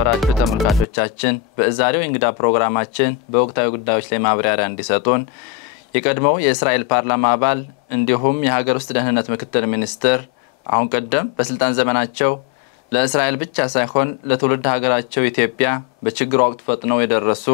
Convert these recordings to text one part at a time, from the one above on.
የተከበራችሁ ተመልካቾቻችን በዛሬው እንግዳ ፕሮግራማችን በወቅታዊ ጉዳዮች ላይ ማብራሪያ እንዲሰጡን የቀድሞው የእስራኤል ፓርላማ አባል እንዲሁም የሀገር ውስጥ ደህንነት ምክትል ሚኒስትር አሁን ቀደም በስልጣን ዘመናቸው ለእስራኤል ብቻ ሳይሆን ለትውልድ ሀገራቸው ኢትዮጵያ በችግር ወቅት ፈጥነው የደረሱ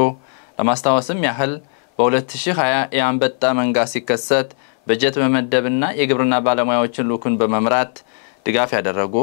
ለማስታወስም ያህል በ2020 የአንበጣ መንጋ ሲከሰት በጀት በመደብና የግብርና ባለሙያዎችን ልኡኩን በመምራት ድጋፍ ያደረጉ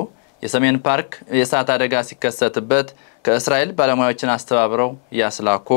የሰሜን ፓርክ የእሳት አደጋ ሲከሰትበት ከእስራኤል ባለሙያዎችን አስተባብረው ያስላኩ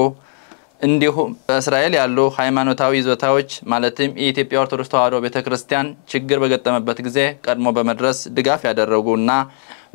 እንዲሁም በእስራኤል ያሉ ሃይማኖታዊ ይዞታዎች ማለትም የኢትዮጵያ ኦርቶዶክስ ተዋሕዶ ቤተክርስቲያን ችግር በገጠመበት ጊዜ ቀድሞ በመድረስ ድጋፍ ያደረጉና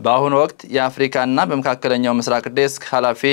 በአሁኑ ወቅት የአፍሪካና በመካከለኛው ምስራቅ ዴስክ ኃላፊ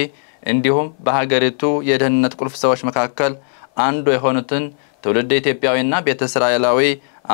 እንዲሁም በሀገሪቱ የደህንነት ቁልፍ ሰዎች መካከል አንዱ የሆኑትን ትውልደ ኢትዮጵያዊና ቤተ እስራኤላዊ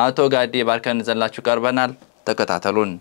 አቶ ጋዲ ባርከን ዘላችሁ ቀርበናል ተከታተሉን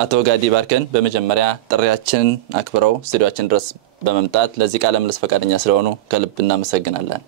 አቶ ጋዲ ባርከን በመጀመሪያ ጥሪያችን አክብረው ስቱዲዮአችን ድረስ በመምጣት ለዚህ ቃለ ምልልስ ፈቃደኛ ስለሆኑ ከልብ እናመሰግናለን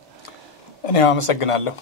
እኔም አመሰግናለሁ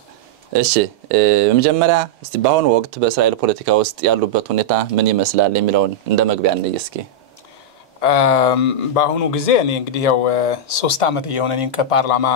እሺ በመጀመሪያ እስቲ በአሁኑ ወቅት በእስራኤል ፖለቲካ ውስጥ ያሉበት ሁኔታ ምን ይመስላል የሚለውን እንደመግቢያ እንይስኪ በአሁኑ ጊዜ እኔ እንግዲህ ያው 3 አመት የሆነኝ ከፓርላማ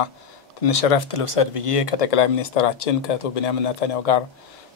ትንሽ ረፍት ልውሰድ ብዬ ከጠቅላይ ሚኒስትራችን ከአቶ ቢንያሚን ኔታንያሁ ጋር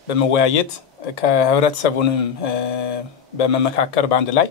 በመወያየት ከህብረተሰቡንም በመመካከር ባንድ ላይ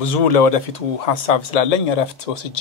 ብዙ ለወደፊቱ ሐሳብ ስላለኝ ረፍት ወስጄ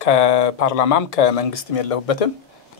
ከፓርላማም ከመንግስትም የለሁበትም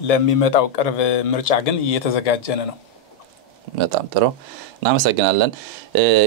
ለሚመጣው ቅርብ ምርጫ ግን እየተዘጋጀነ ነው በጣም ጥሩ እናመሰግናለን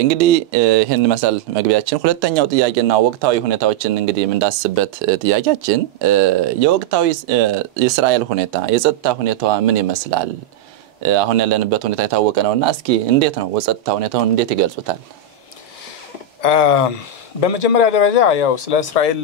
እንግዲህ ይሄን መሰል መግቢያችን ሁለተኛው ጥያቄና ወቅታዊ ሁኔታዎችን እንግዲህ ምንዳስበት ጥያቄያችን የወቅታዊ የእስራኤል ሁኔታ የጸጥታ ሁኔታው ምን ይመስላል አሁን ያለንበት ሁኔታ የታወቀ ነውና እስኪ እንዴት ነው ወጸጥታ ሁኔታውን እንዴት ይገልጹታል በመጀመሪያ ደረጃ ያው ስለ እስራኤል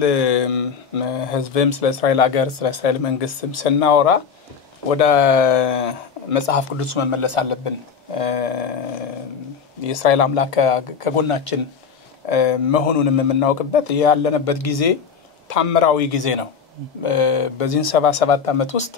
ህዝብም ስለ እስራኤል ሀገር ስለ እስራኤል መንግስትም ስናወራ ወደ መጽሐፍ ቅዱስ መመለስ አለብን የእስራኤል አምላክ ከጎናችን መሆኑንም የምናውቅበት ያለንበት ጊዜ ታምራዊ ጊዜ ነው በዚህ 77 አመት ውስጥ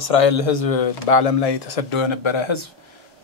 እስራኤል ህዝብ በአለም ላይ ተሰዶ የነበረ ህዝብ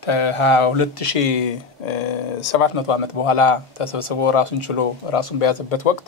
2700 አመት በኋላ ተሰብስቦ ራሱን ችሎ ራሱን በያዘበት ወቅት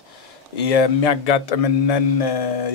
የሚያጋጥምነን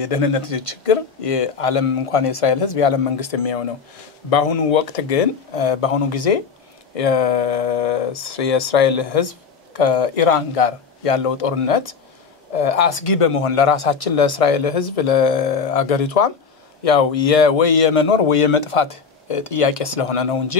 የደህንነት ችግር የዓለም እንኳን የእስራኤል ህዝብ የዓለም መንግስት የሚያየው በአሁኑ ወቅት ግን በአሁኑ ጊዜ የእስራኤል ህዝብ ከኢራን ጋር ያለው ጦርነት አስጊ በመሆን ለራሳችን ለእስራኤል ህዝብ ለአገሪቷም ያው የመኖር ወይ የመጥፋት ጥያቄ ስለሆነ ነው እንጂ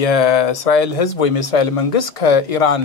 የእስራኤል ህዝብ ወይ የእስራኤል መንግስት ከኢራን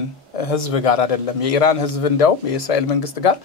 ህዝብ ጋር አይደለም የኢራን ህዝብ እንደው የእስራኤል መንግስት ጋር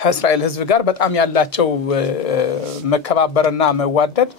ከእስራኤል ህዝብ ጋር በጣም ያላቸው መከባበርና መዋደድ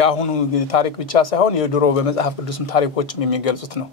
ያሁኑ ታሪክ ብቻ ሳይሆን የድሮ በመጽሐፍ ቅዱስም ታሪኮችም የሚገልጹት ነው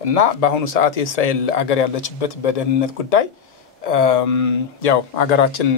እና በአሁኑ ሰዓት የእስራኤል ሀገር ያለችበት በደህንነት ጉዳይ ያው ሀገራችን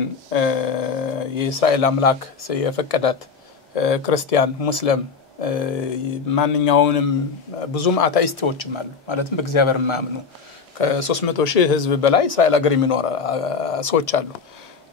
የእስራኤል አምላክ የፈቀዳት ክርስቲያን ሙስሊም ማንኛውንም ብዙም አታይስቶችም አሉ ማለትም በእግዚአብሔር ማምኑ ከ300,000 ህዝብ በላይ እስራኤል ሀገር የሚኖር ሰዎች አሉ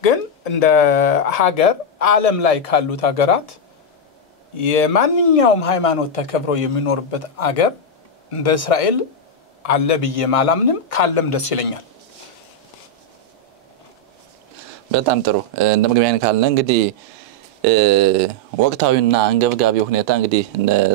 ግን እንደ ሀገር ዓለም ላይ ካሉት ሀገራት የማንኛውም ሃይማኖት ተከብሮ የሚኖርበት ሀገር እንደ እስራኤል አለ ብዬ ማላምንም ካለም ደስ ይለኛል በጣም ጥሩ እንደምግቢያን ካልን እንግዲህ ወቅታዊና አንገብጋቢ ሁኔታ እንግዲህ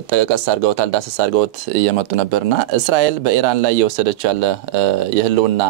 ተቀቀስ አርጋውታል ዳሰስ አርጋውት እየመጡ ነበርና እስራኤል በኢራን ላይ የወሰደችው ያለ የህልውና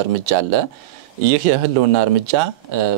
እርምጃ አለ ይህ የህልውና እርምጃ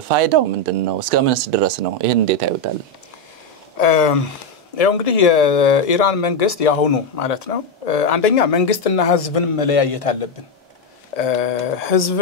ፋይዳው ምንድነው እስከምንስ ድረስ ነው ይሄን እንዴት ያዩታል ያው እንግዲህ የኢራን መንግስት ያሁኑ ማለት ነው አንደኛ መንግስትና ህዝብን መለያየት አለብን ህዝብ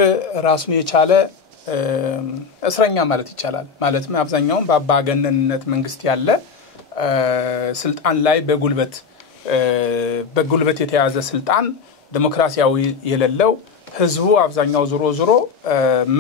ራሱን የቻለ እስረኛ ማለት ይቻላል ማለትም አብዛኛው በአባገነንነት መንግስት ያለ ስልጣን ላይ በጉልበት የተያዘ ስልጣን ዲሞክራሲያዊ የሌለው ህዝቡ አብዛኛው ዞሮ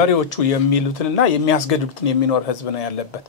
መሪዎቹ የሚሉትንና የሚያስገድዱትን የሚኖር ህዝብ ነው ያለበት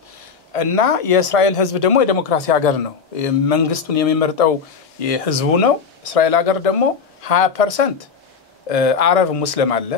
እና የእስራኤል ህዝብ ደግሞ የዲሞክራሲ ሀገር ነው መንግስቱን የሚመርጠው የህዝቡ ነው እስራኤል ሀገር ደግሞ 20% አረብ ሙስሊም አለ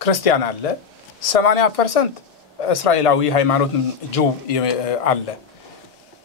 ክርስቲያን አለ 80% እስራኤላዊ ሃይማኖት ጁው አለ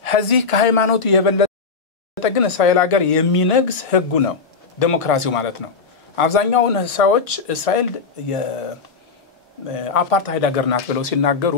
ከዚህ ከሃይማኖት የበለጠ ግን እስራኤል ሀገር የሚነግስ ህጉ ነው ዲሞክራሲው ማለት ነው አብዛኛው ሰዎች እስራኤል አፓርታይድ ሀገር ናት ብለው ሲናገሩ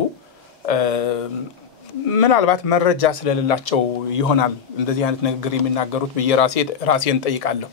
ምናልባት መረጃ ስለሌላቸው ይሆናል እንደዚህ አይነት ንግግር የሚናገሩት በየራሴን ጠይቃለሁ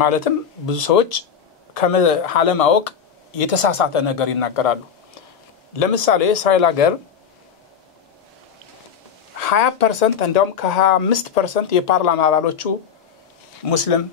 ማለትም ብዙ ሰዎች ከመሐለማወቅ የተሳሳተ ነገር ይናገራሉ ለምሳሌ እስራኤል ሀገር 20% እንደውም ከ25% የፓርላማ አባሎቹ ሙስሊም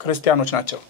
ክርስቲያኖች ናቸው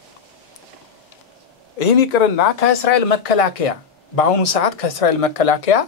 ይሄን ይቅርና ከእስራኤል መከላከያ በአሁኑ ሰዓት ከእስራኤል መከላከያ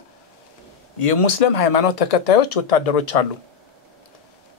የሙስሊም ሃይማኖት ተከታዮች ወታደሮች አሉ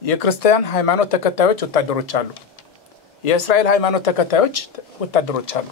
የክርስቲያን ሃይማኖት ተከታዮች ወታደሮች አሉ የእስራኤል ሃይማኖት ተከታዮች ወታደሮች አሉ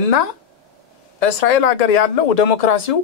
እና እስራኤል ሀገር ያለው ዲሞክራሲው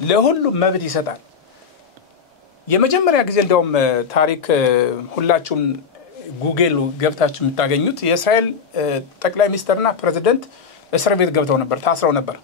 ለሁሉም መብት ይሰጣል የመጀመሪያ ጊዜ እንደውም ታሪክ ሁላችሁም ጉግል ገብታችሁ የምታገኙት የእስራኤል ጠቅላይ ሚኒስትርና ፕሬዝዳንት እስር ቤት ገብተው ነበር ታስረው ነበር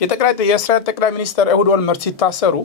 የእስራኤል ጠቅላይ ሚኒስትር ኤሁድ ኦልመርት ሲታሰሩ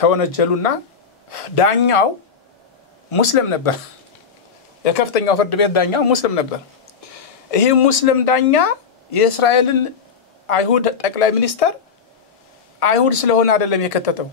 ተወነጀሉና ዳኛው ሙስሊም ነበር የከፍተኛው ፍርድ ቤት ዳኛው ሙስሊም ነበር ይሄ ሙስሊም ዳኛ የእስራኤልን አይሁድ ጠቅላይ ሚኒስትር አይሁድ ስለሆነ አይደለም የከተተው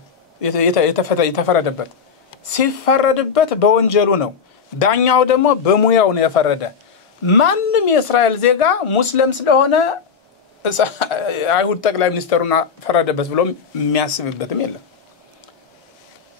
የተፈረደበት ሲፈረድበት በወንጀሉ ነው ዳኛው ደግሞ በሙያው ነው የፈረደ ማንንም የእስራኤል ዜጋ ሙስሊም ስለሆነ አይሁድ ጠቅላይ ሚኒስትሩና ፈረደበት ብሎ የሚያስብበትም የለም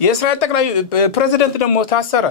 የእስራኤል ጠቅላይ ፕሬዝዳንት ደግሞ ታሰረ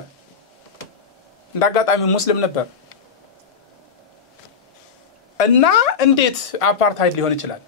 እንዳጋጣሚ ሙስሊም ነበር እና እንዴት አፓርታይድ ሊሆን ይችላል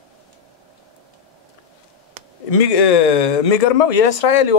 የሚገርመው የእስራኤል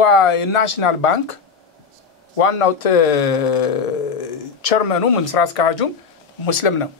ናሽናል ባንክ ዋናው ቸርመኑ ስራ አስኪያጁ ሙስሊም ነው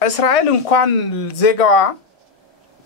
እስራኤል እንኳን ዜጋዋ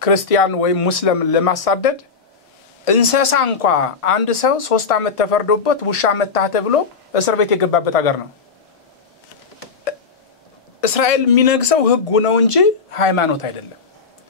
ክርስቲያን ወይ ሙስሊም ለማሳደድ እንሰሳ እንኳን አንድ ሰው 3 አመት ተፈርዶበት ውሻ መታ ተብሎ እስር ቤት የገባበት ሀገር ነው እስራኤል የሚነግሰው ህጉ ነው እንጂ ሃይማኖት አይደለም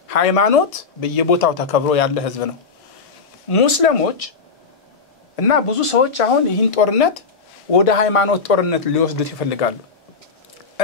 ሃይማኖት በየቦታው ተከብሮ ያለ ህዝብ ነው ሙስሊሞች እና ብዙ ሰዎች አሁን ይህን ጦርነት ወደ ሃይማኖት ጦርነት ሊወስዱት ይፈልጋሉ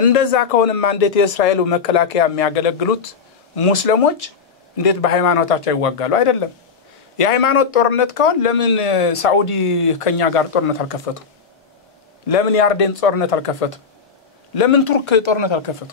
እንደዛ ከሆነማ እንዴት የእስራኤሉ መከላከያ የሚያገለግሉት ሙስሊሞች እንዴት በሃይማኖታቸው ይዋጋሉ አይደለም የሃይማኖት ጦርነት ከሆነ ለምን ሳዑዲ ከኛ ጋር ጦርነት አልከፈቱ ለምን ያርደን ጦርነት አልከፈቱ ለምን ቱርክ ጦርነት አልከፈቱ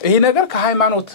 ይሄ ነገር ከሃይማኖት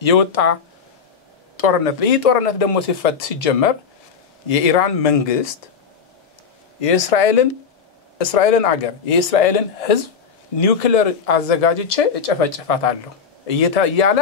የወጣ ጦርነት ይሄ ጦርነት ደግሞ ሲፈት ሲጀመር የኢራን መንግስት የእስራኤልን አገር የእስራኤልን ህዝብ ኒውክሌር አዘጋጅቼ እጨፈጨፋታለሁ እያለ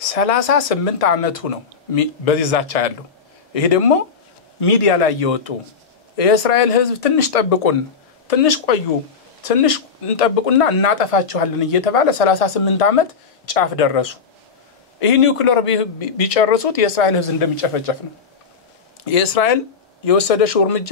38 አመቱ ነው በዚህ ዛቻ ያለው ይሄ ደግሞ ሚዲያ ላይ የወጡ የእስራኤል ህዝብ ትንሽ ጠብቁን ትንሽ ቆዩ ትንሽ እንጠብቁና እናጠፋቸዋለን እየተባለ 38 አመት ጫፍ ደረሱ ይሄ ኒውክሌር ቢጨርሱት የእስራኤል ህዝብ እንደሚጨፈጨፍ ነው የእስራኤል የወሰደው እርምጃ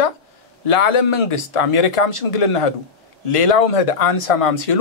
ለዓለም መንግስት አሜሪካም ሽምግልና ሄዱ ሌላውም ሄደ አንሰማም ሲሉ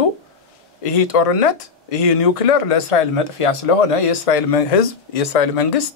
ይሄ ጦርነት ይሄ ኒውክሌር ለእስራኤል መጥፊያ ስለሆነ የእስራኤል ህዝብ የእስራኤል መንግስት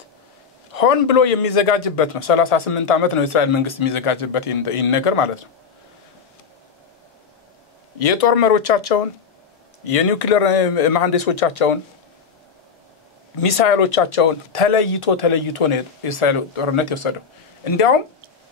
ሆን ብሎ የሚዘጋጅበት ነው 38 አመት ነው የእስራኤል መንግስት የሚዘጋጅበት ይሄን ነገር ማለት ነው የጦር መሪዎቻቸውን የኒውክሌር መሐንዲሶቻቸውን ሚሳኤሎቻቸውን ተለይቶ ነው የእስራኤል ጦርነት የወሰደው እንዲያውም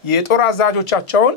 የጦር አዛዦቻቸውን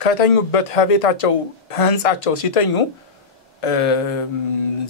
ከተኙበት ህቤታቸው ህንጻቸው ሲተኙ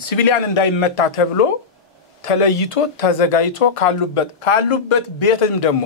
ሲቪሊያን እንዳይመታ ተብሎ ተለይቶ ተዘጋጅቶ ካሉበት ቤትም ደግሞ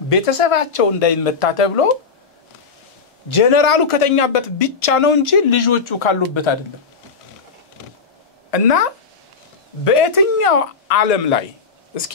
ቤተሰባቸው እንዳይመታ ተብሎ ጀነራሉ ከተኛበት ብቻ ነው እንጂ ልጆቹ ካሉበት አይደለም እና በየትኛው ዓለም ላይ እስኪ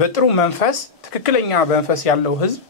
በጥሩ መንፈስ ትክክለኛ መንፈስ ያለው ህዝብ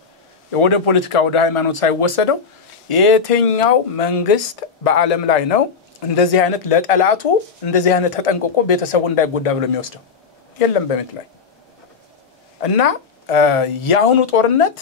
ወደ ፖለቲካ ወደ ሃይማኖት ሳይወሰደው የትኛው መንግስት በአለም ላይ ነው እንደዚህ አይነት ለጠላቱ እንደዚህ አይነት ተጠንቅቆ ቤተሰቡ እንዳይጎዳ ብሎ የሚወስደው የለም በመት ላይ እና ያሁኑ ጦርነት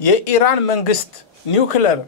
የኢራን መንግስት ኒውክሌር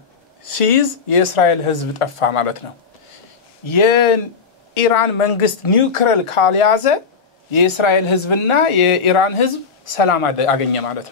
ሲዝ የእስራኤል ህዝብ ጠፋ ማለት ነው የኢራን መንግስት ኒውክሌር ካልያዘ የእስራኤል ህዝብና የኢራን ህዝብ ሰላም አገኘ ማለት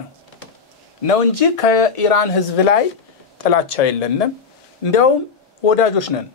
ነው እንጂ ከኢራን ህዝብ ላይ ጥላቻ የለንም እንደውም ወዳጆች ነን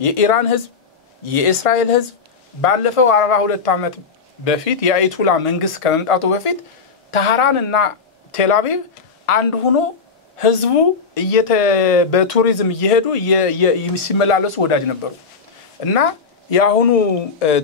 የኢራን ህዝብ የእስራኤል ህዝብ ባለፈው 42 ዓመት በፊት የአይቱላ መንግስት ከመምጣቱ በፊት ታህራን እና ቴልአቪቭ አንድ ሆኖ ህዝቡ በቱሪዝም እየሄዱ ሲመላለሱ ወዳጅ ነበሩ እና ያሁኑ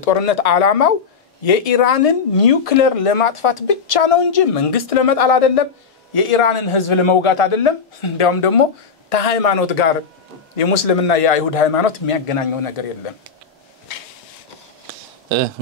ጦርነት ዓላማው የኢራንን ኒውክሌር ለማጥፋት ብቻ ነው እንጂ መንግስት ለመጣል አይደለም የኢራንን ህዝብ ለመውጋት አይደለም እንዲያውም ደግሞ ከሃይማኖት ጋር የሙስሊምና የአይሁድ ሃይማኖት የሚያገናኘው ነገር የለም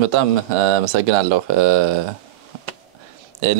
በጣም መሰግናለሁ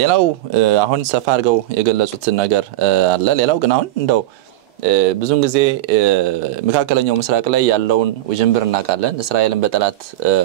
ሌላው አሁን ሰፋ አድርገው የገለጹት ነገር አለ ሌላው ግን አሁን እንደው ብዙን ጊዜ መካከለኛው ምስራቅ ላይ ያለውን ውጅንብር እናቃለን እስራኤልን በጠላት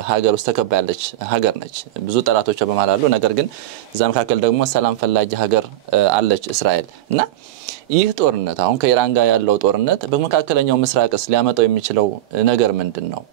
ሀገር ውስጥ ተከባያለች ሀገር ነች ብዙ ጠላቶች በመሃላሉ ነገር ግን እዛ መካከል ደግሞ ሰላም ፈላጊ ሀገር አለች እስራኤል እና ይህ ጦርነት አሁን ከኢራን ጋር ያለው ጦርነት በመካከለኛው ምስራቅስ ሊያመጣው የሚችለው ነገር ምንድነው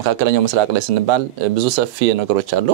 መካከለኛው ምስራቅ ላይ ስንባል ብዙ ሰፊ ነገሮች አሉ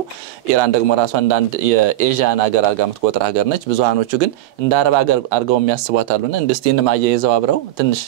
ኢራን ደግሞ ራሷ አንድ የኤዥያን ሀገር አርጋ የምትቆጥር ሀገር ነች ብዙሃኖቹ ግን እንደ አረብ ሀገር አርጋው የሚያስቧታሉና እንደስቲን ማያይዘው አብረው ትንሽ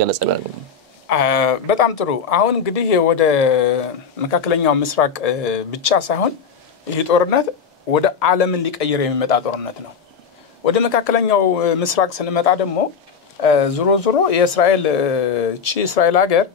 ገለጻ ያደርጉልን በጣም ጥሩ አሁን እንግዲህ ወደ መካከለኛው ምስራቅ ብቻ ሳይሆን ይህ ጦርነት ወደ ዓለምን ሊቀይር የሚመጣ ጦርነት ነው ወደ መካከለኛው ምስራቅ ስንመጣ ደግሞ ዙሮ የእስራኤል ሀገር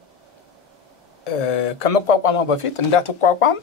ከመቋቋሟ በፊት እንዳትቋቋም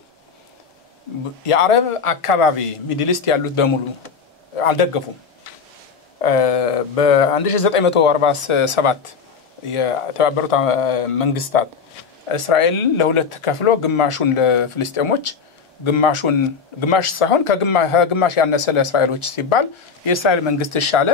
የአረብ አካባቢ ሚድል ኢስት ያሉት በሙሉ አልደገፉም በ1947 የተባበሩት መንግስታት እስራኤል ለሁለት ከፍሎ ግማሹን ለፍልስጤሞች ግማሽ ሳይሆን ከግማሽ ያነሰ ለእስራኤሎች ሲባል የእስራኤል መንግስት ሻለ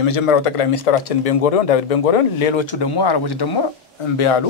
የመጀመሪያው ጠቅላይ ሚኒስትራችን ዳቪድ ቤንጎሪዮን ሌሎቹ ደግሞ አረቦች ደግሞ እምቢ አሉ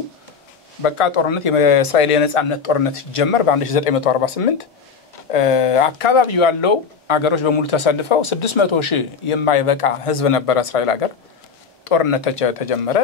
በቃ ጦርነት የእስራኤል የነጻነት ጦርነት ጀመር በ1948 አካባቢው ያለው አገሮች በሙሉ ተሰልፈው 600,000 የማይበቃ ህዝብ ነበር እስራኤል ሀገር ጦርነት ተጀመረ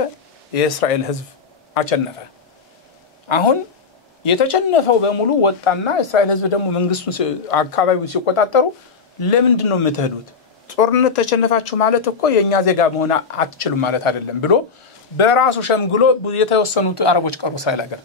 የእስራኤል ህዝብ አቸነፈ አሁን የተቸነፈው በሙሉ ወጣና እስራኤል ህዝብ ደግሞ መንግስቱን አካባቢውን ሲቆጣጠሩ ለምንድን ነው የምትሄዱት ጦርነት ተቸነፋችሁ ማለት እኮ የኛ ዜጋ መሆን አትችሉም ማለት አይደለም ብሎ በራሱ ሸምግሎ የተወሰኑት አረቦች ቀሩ እስራኤል ሀገር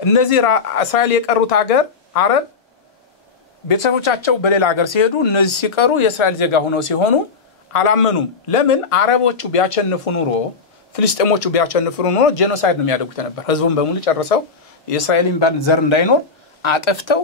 እነዚህ እስራኤል የቀሩት ሀገር አረብ ቤተሰቦቻቸው በሌላ ሀገር ሲሄዱ እነዚህ ሲቀሩ የእስራኤል ዜጋ ሆነው ሲሆኑ አላመኑም ለምን አረቦቹ ቢያቸንፉ ኑሮ ፍልስጤሞቹ ቢያቸንፉ ኑሮ ጄኖሳይድ ነው የሚያደርጉት ነበር ህዝቡን በሙሉ ጨርሰው የእስራኤልን ባል ዘር እንዳይኖር አጠፍተው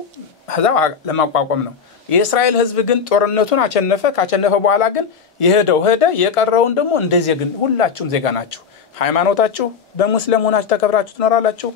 ህዛው ለማቋቋም ነው የእስራኤል ህዝብ ግን ጦርነቱን ካቸነፈ በኋላ ግን ሄደ የቀረውን ደግሞ እንደዚህ ግን ሁላችሁም ዜጋ ናችሁ ሃይማኖታችሁ በሙስሊም ሆናችሁ ተከብራችሁ ትኖራላችሁ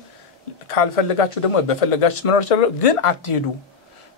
ካልፈልጋችሁ ደግሞ በፈለጋችሁ መኖር ይችላል ግን አትሄዱ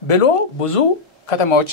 ብሎ ብዙ ከተማዎች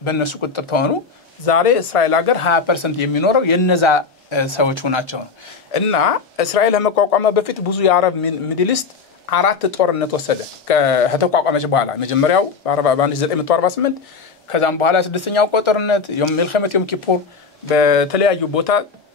በእነሱ ቁጥጥር ተሆኑ ዛሬ እስራኤል ሀገር 20% የሚኖረው የነዛ ሰዎች ሆናቸው እና እስራኤል ለመቋቋም በፊት ብዙ የአረብ ሚድል ኢስት አራት ጦርነት ወሰደ ከተቋቋመች በኋላ መጀመሪያው በ1948 ከዛም በኋላ ስድስተኛው ጦርነት ዮም ኪፑር በተለያዩ ቦታ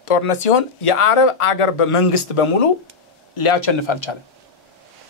ጦርነት ሲሆን የአረብ አገር በመንግስት በሙሉ ሊያቸንፍ አልቻለም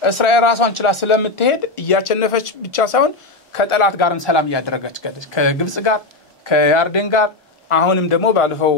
እስራኤል ራሷን ችላ ስለምትሄድ ያቸነፈች ብቻ ሳይሆን ከጠላት ጋርም ሰላም ያደረገች ከግብጽ ጋር ከያርደን ጋር አሁንም ደግሞ ባለፈው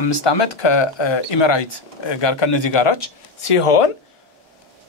5 አመት ከኢሚራይት ጋር ከነዚህ ጋራች ሲሆን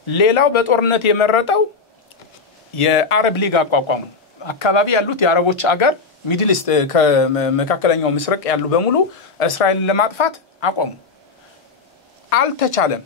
ሌላው በጦርነት የመረጠው የአረብ ሊግ አቋቋሙ አካባቢ ያሉት የአረቦች አገር ሚድል ኢስት ከመካከለኛው ምስራቅ ያሉ በሙሉ እስራኤልን ለማጥፋት አቆሙ አልተቻለም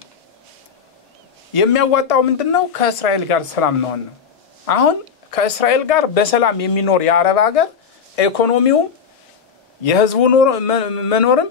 የሚያዋጣው ምንድነው ከእስራኤል ጋር ሰላም ነው አሁን ከእስራኤል ጋር በሰላም የሚኖር የአረብ ሀገር ኢኮኖሚው የህዝቡ መኖርም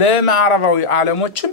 ለማዕረባዊ ዓለሞችም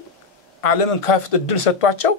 ዓለምን ከፍት ድል ሰጥቷቸው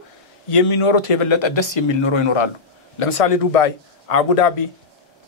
የሚኖሩት የበለጠ ደስ የሚል ኑሮ ይኖራሉ ለምሳሌ ዱባይ አቡዳቢ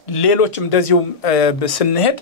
ሌሎችም እንደዚሁ ስንሄድ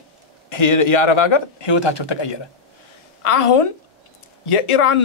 የአረብ ሀገር ህይወታቸው ተቀየረ አሁን የኢራን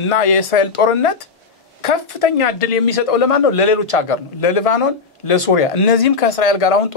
እና የእስራኤል ጦርነት ከፍተኛ ድል የሚሰጠው ለማን ነው ለሌሎች ሀገር ነው ለሊባኖን ለሶሪያ እነዚህም ከእስራኤል ጋር አሁን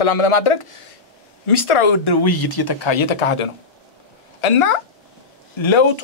ሰላም ለማድረግ ሚስጥራዊ ውይይት እየተካሄደ ነው እና ለውጡ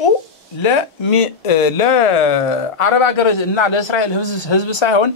ለአረብ ሀገር እና ለእስራኤል ህዝብ ሳይሆን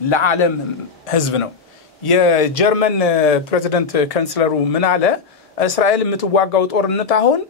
ለዓለም ህዝብ ነው የጀርመን ፕሬዚደንት ካንስለሩ ምን አለ እስራኤል የምትዋጋው ጦርነት አሁን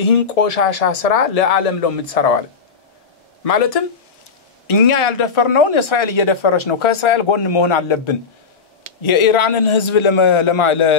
ይህን ቆሻሻ ስራ ለዓለም ነው የምትሰራው አለ ማለትም እኛ ያልደፈርነውን እስራኤል እየደፈረች ነው ከእስራኤል ጎን መሆን አለብን የኢራንን ህዝብ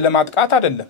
ለማጥቃት አይደለም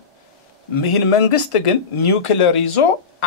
ይህን መንግስት ግን ኒውክሌር ይዞ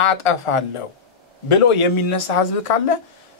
አጠፋለው ብሎ የሚነሳ ህዝብ ካለ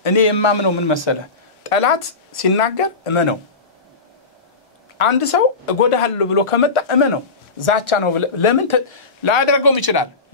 እኔ የማምነው ምን መሰለ ጠላት ሲናገር እመነው አንድ ሰው እጎዳሃለሁ ብሎ ከመጣ እመነው ዛቻ ነው ለምን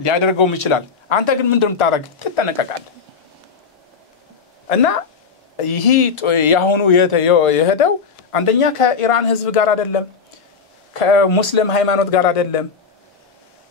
ሊያደርገውም ይችላል አንተ ግን ምንድነው ታረግ ትጠነቀቃለህ እና ይሄ ያሁኑ የሄደው አንደኛ ከኢራን ህዝብ ጋር አይደለም ከሙስሊም ሃይማኖት ጋር አይደለም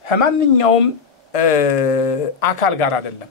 ከማንኛውም አካል ጋር አይደለም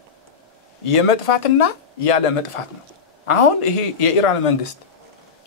የመጥፋትና ያለ መጥፋት ነው አሁን ይሄ የኢራን መንግስት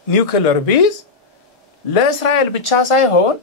ኒውክሌር ቤዝ ለእስራኤል ብቻ ሳይሆን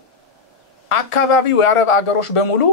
አካባቢው የአረብ አገሮች በሙሉ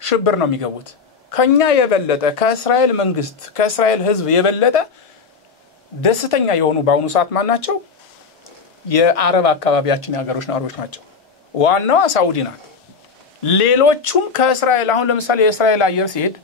ሽብር ነው የሚገቡት ከኛ የበለጠ ከእስራኤል መንግስት ከእስራኤል ህዝብ የበለጠ ደስተኛ የሆኑ ባውኑ ሰዓት ማናቸው የአረብ አካባቢያችን ያገሮች ናሮች ናቸው ዋናው ሳውዲ ናት ሌሎቹም ከእስራኤል አሁን ለምሳሌ የእስራኤል አየር ሲሄድ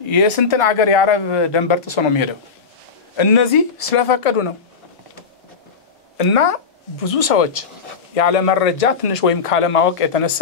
የስንትን አገር የአረብ ደንበር ጥሶ ነው የሚሄደው እነዚህ ስለፈቀዱ ነው እና ብዙ ሰዎች ያለ መረጃ ትንሽ ወይም ካለ ማወቅ የተነሳ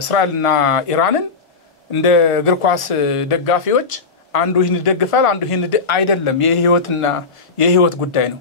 እስራኤልና ኢራንን እንደ እግር ኳስ ደጋፊዎች አንዱ ይህን ደግፋል አንዱ ይህን አይደለም የህይወት ጉዳይ ነው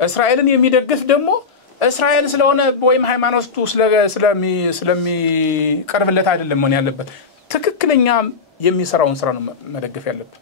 እስራኤልን የሚደግፍ ደግሞ እስራኤል ስለሆነ ወይም ሃይማኖቱ ስለሚቀርብለት አይደለም ምን ያለበት ትክክለኛ የሚሰራውን ስራ ነው መደገፍ ያለበት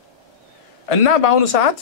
እና በአሁኑ ሰዓት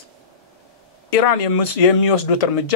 ኢራን የሚወስዱት እርምጃ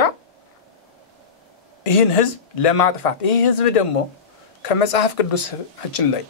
ይህን ህዝብ ለማጥፋት ይህ ህዝብ ደግሞ ከመጽሐፍ ቅዱሳችን ላይ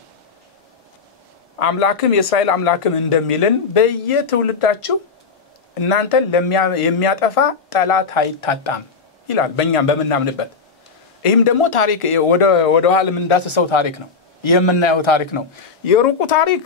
አምላክም የእስራኤል አምላክም እንደሚልን በየትውልዳችሁ እናንተን የሚያጠፋ ጠላት አይታጣም ይላል በእኛም በመናምንበት ይህም ደግሞ ታሪክ ወደ ኋላ ምንዳስሰው ታሪክ ነው የምናየው ታሪክ ነው የሩቁ ታሪክ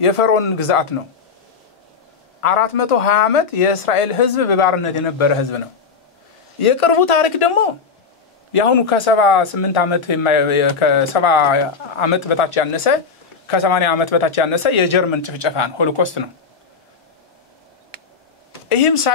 የፈርዖን ግዛት ነው 420 ዓመት የእስራኤል ህዝብ በባርነት የነበረ ህዝብ ነው የቅርቡ ታሪክ ደግሞ ያሁኑ ከ78 ዓመት ከ70 ዓመት በታች ያነሰ ከ80 ዓመት በታች ያነሰ የጀርመን ጭፍጨፋን ሆሎኮስት ነው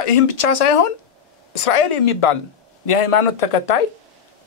ይህም ብቻ ሳይሆን እስራኤል የሚባል የሃይማኖት ተከታይ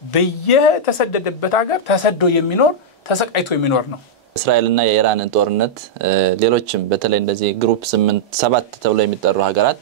በየተሰደደበት ሀገር ተሰዶ የሚኖር ተሰቃይቶ የሚኖር ነው እስራኤልና የኢራንን ጦርነት ሌሎችም በተለይ እንደዚህ ግሩፕ 7 ተብለው የሚጠሩ ሀገራት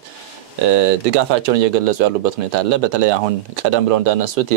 ድጋፋቸውን እየገለጹ ያሉበት ሁኔታ አለ በተለይ አሁን ቀደም ብለው እንዳነሱት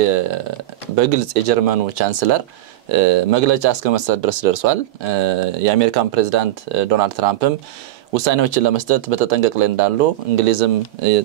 በግልጽ የጀርመኑ ቻንስለር መግለጫ እስከመስጠት ድረስ ደርሷል የአሜሪካን ፕሬዝዳንት ዶናልድ ትራምፕም ውሳኔዎችን ለመስጠት በተጠንቀቅ ላይ እንዳሉ እንግሊዝም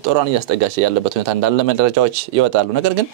ጦሯን ያስጠጋሽ ያለበት ሁኔታ እንዳለ መረጃዎች ይወጣሉ ነገር ግን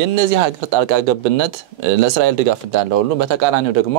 የነዚህ ሀገር ጣልቃ ገብነት ለእስራኤል ድጋፍ እንዳለው ሁሉ በተቃራኒው ደግሞ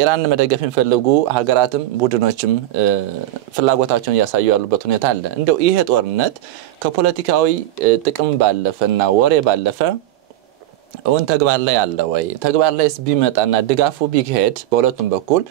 ኢራን መደገፍ የሚፈልጉ ሀገራትም ቡድኖችም ፍላጎታቸውን ያሳዩ ያሉበት ሁኔታ አለ እንደው ይሄ ጦርነት ከፖለቲካዊ ጥቅም ባለፈና ወሬ ባለፈ ወን ተግባር ላይ አለ ወይ ተግባር ላይስ ቢመጣና ድጋፉ ቢሄድ በሁለቱም በኩል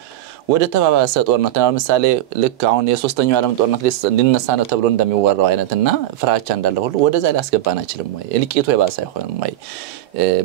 ወደ ተባባሰ ጦርነት ለምሳሌ ልክ አሁን የሶስተኛው ዓለም ጦርነት ሊነሳ ነው ተብሎ እንደሚወራው አይነትና ፍራቻ እንዳለ ሁሉ ወደዛ ሊያስገባና አይችልም ወይ እልቂቱ የባሰ አይሆንም ወይ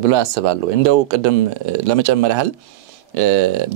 ብሎ ያስባሉ እንደው ቅድም ለመጨመር ያህል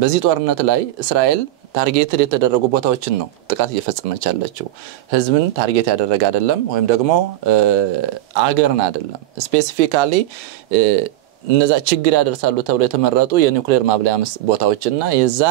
በዚህ ጦርነት ላይ እስራኤል ታርጌትድ የተደረጉ ቦታዎችን ነው ጥቃት እየፈጸመች ያለችው ህዝብን ታርጌት ያደረገ አይደለም ወይም ደግሞ አገርን አይደለም ስፔሲፊካሊ እነዛ ችግር ያደርሳሉ ተብሎ የተመረጡ የኒውክሌር ማብለያ ቦታዎችና የዛ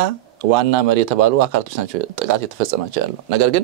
ዋና መሪ የተባሉ አካላቶች ናቸው ጥቃት የተፈጸመቸው ያለው ነገር ግን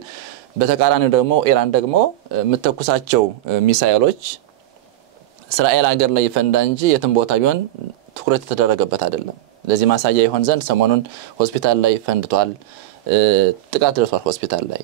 በተቃራኒው ደግሞ ኢራን ደግሞ ምትተኩሳቸው ሚሳኤሎች እስራኤል ሀገር ላይ ይፈንዳ እንጂ የትም ቦታ ቢሆን ትኩረት የተደረገበት አይደለም ለዚህ ማሳያ ይሆን ዘንድ ሰሞኑን ሆስፒታል ላይ ፈንድቷል ጥቃት ደርሷል ሆስፒታል ላይ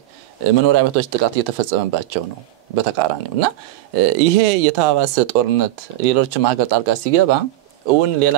መኖሪያ ቤቶች ጥቃት እየተፈጸመባቸው ነው በተቃራኒውና ይሄ የተባባሰ ጦርነት ሌሎችም ሀገር ጣልቃ ሲገባ እውን ሌላ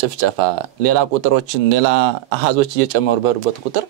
ጭፍጨፋ ሌላ ቁጥሮችን ሌላ አሃዞች እየጨመሩ በሩበት ቁጥር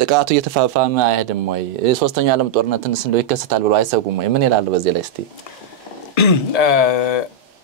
ጥቃቱ እየተፋፋመ አይሄድም ወይ ሶስተኛው ዓለም ጦርነትንስ እንደው ይከሰታል ብሎ አይሰጉም ወይ ምን ይላል በዚህ ላይ እስቲ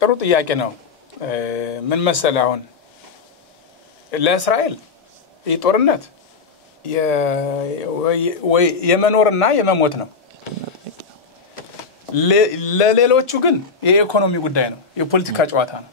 ጥሩ ጥያቄ ነው ምን መሰለ አሁን ለእስራኤል የጦርነት የመኖርና የመሞት ነው ለሌሎቹ ግን የኢኮኖሚ ጉዳይ ነው የፖለቲካ ጨዋታ ነው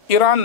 የኢራን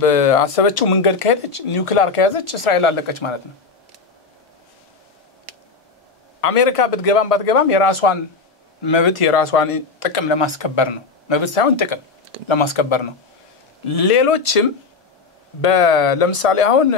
በአሰበችው መንገድ ከሄደች ኒውክሊየር ከያዘች እስራኤል አለቀች ማለት ነው አሜሪካ ብትገባም ባትገባም የራሷን መብት የራሷን ጥቅም ለማስከበር ነው መብት ሳይሆን ጥቅም ለማስከበር ነው ሌሎችም ለምሳሌ አሁን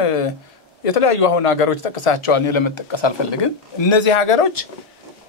የተለያዩ አሁን ሀገሮች ተከሳቸዋል ነው ለመጠቀስ አልፈልግም እነዚህ ሀገሮች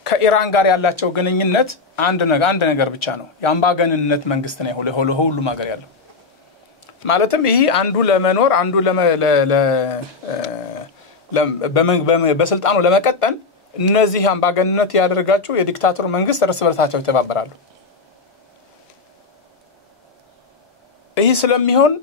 ከኢራን ጋር ያላቸው ግንኙነት አንድ ነገር ብቻ ነው የአምባገነንነት መንግስት ነው ሁሉም ሀገር ያለው ማለትም ይሄ አንዱ ለመኖር አንዱ በስልጣኑ ለመቀጠል እነዚህ አምባገነንነት ያደርጋቸው የዲክታተር መንግስት እርስ በርሳቸው ተባበራሉ ይሄ ስለሚሆን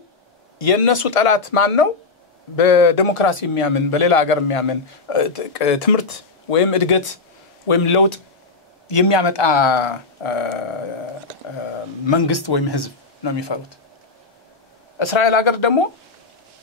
የነሱ ጠላት ማን ነው በዲሞክራሲ የሚያምን በሌላ ሀገር የሚያምን ትምርት ወይም እድገት ወይም ለውጥ የሚያመጣ መንግስት ወይም ህዝብ ነው የሚፈሩት እስራኤል ሀገር ደግሞ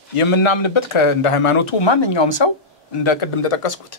የምናምንበት እንደ ሃይማኖቱ ማንኛውም ሰው እንደ ቅድም ተጠቀስኩት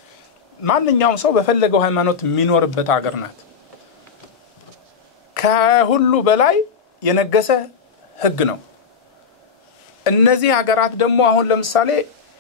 ማንኛውም ሰው በፈለገው ሃይማኖት የሚኖርበት ሀገር ናት ከሁሉ በላይ የነገሰ ህግ ነው እነዚህ ሀገራት ደግሞ አሁን ለምሳሌ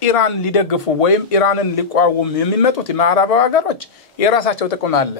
ኢራን ሊደግፉ ወይም ኢራንን ሊቋወሙ የሚመጡት የማዕራባዊ ሀገሮች የራሳቸው ጥቅም አለ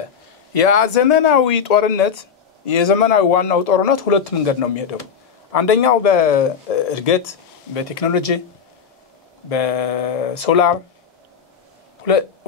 የዘመናዊ ጦርነት የዘመናዊ ዋናው ጦርነት ሁለት መንገድ ነው የሚሄደው አንደኛው በእድገት በቴክኖሎጂ በሶላር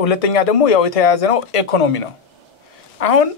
ሁለተኛ ደግሞ ያው የተያያዘ ነው ኢኮኖሚ ነው አሁን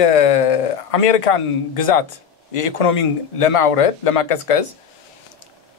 የአሜሪካን ግዛት የኢኮኖሚ ለማውረድ ለማቀዝቀዝ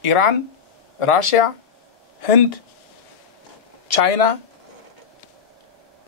ኢራን ራሽያ ህንድ ቻይና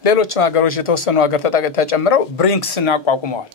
ሌሎች ሀገሮች የተወሰኑ ሀገር ተጨምረው ብሪንክስ እናቋቁመዋል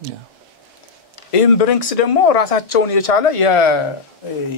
ይህም ብሪንክስ ደግሞ ራሳቸውን የቻለ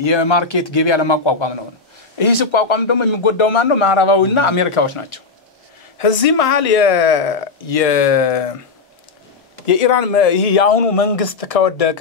የማርኬት ገበያ ለማቋቋም ነው ይሄ ሲቋቋም ደግሞ የሚጎዳው ማን ነው ማዕራባዊና አሜሪካዎች ናቸው እዚህ መሃል የኢራን ይሄ ያሁኑ መንግስት ከወደቀ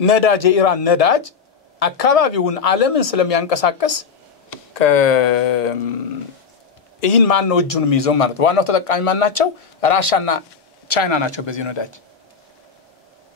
ነዳጅ የኢራን ነዳጅ አካባቢውን ዓለምን ስለሚያንቀሳቀስ ይህን ማን ነው እጁን የሚይዘው ማለት ዋናው ተጠቃሚ ማን ናቸው ራሻና ቻይና ናቸው በዚህ ነዳጅ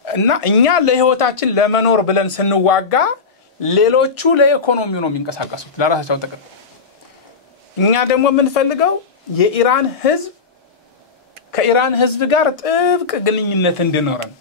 እና እኛ ለህይወታችን ለመኖር ብለን ስንዋጋ ሌሎቹ ለኢኮኖሚው ነው የሚንቀሳቀሱት ለራሳቸው ጥቅም እኛ ደግሞ የምንፈልገው የኢራን ህዝብ ከኢራን ህዝብ ጋር ጥብቅ ግንኙነት እንዲኖረን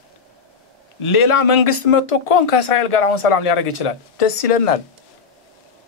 ሌላ መንግስት መጥቶ እንኳን ከእስራኤል ጋር አሁን ሰላም ሊያደርግ ይችላል ደስ ይለናል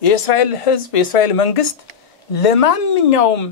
የእስራኤል ህዝብ የእስራኤል መንግስት ለማንኛውም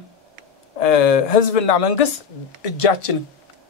ህዝብና መንግስት እጃችን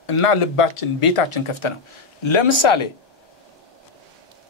እና ልባችን ቤታችን ከፍተ ነው ለምሳሌ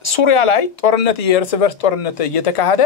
ሱሪያ ላይ ጦርነት የእርስ በርስ ጦርነት እየተካሄደ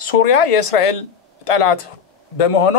ሱሪያ የእስራኤል ጠላት በመሆኗ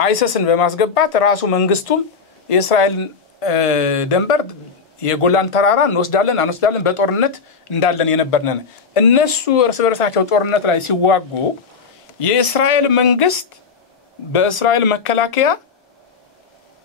አይሰስን በማስገባት ራሱ መንግስቱም የእስራኤል ደንበር የጎላን ተራራ እንወስዳለን በጦርነት እንዳለን የነበርነን እነሱ እርስ በርሳቸው ጦርነት ላይ ሲዋጉ የእስራኤል መንግስት በእስራኤል መከላከያ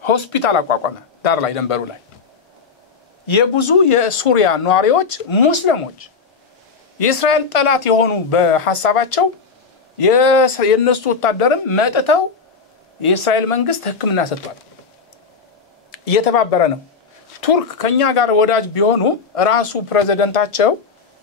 ሆስፒታል አቋቋመ ዳር ላይ ደንበሩ ላይ የብዙ የሱሪያ ነዋሪዎች ሙስሊሞች የእስራኤል ጠላት የሆኑ በሐሳባቸው የነሱ ወታደርም መጥተው የእስራኤል መንግስት ህክምና ሰጥቷል እየተባበረ ነው ቱርክ ከኛ ጋር ወዳጅ ቢሆኑ ራሱ ፕሬዝዳንታቸው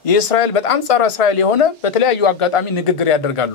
የእስራኤል በጣም ጸረ እስራኤል የሆነ በተለያዩ አጋጣሚ ንግግር ያደርጋሉ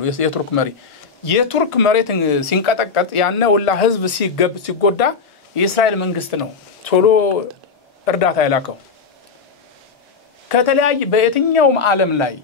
የቱርክ መሬት ሲንቀጠቀጥ ያነ ወላ ህዝብ ሲጎዳ የእስራኤል መንግስት ነው ቶሎ እርዳታ ይላከው ከተለያየ በየትኛውም ዓለም ላይ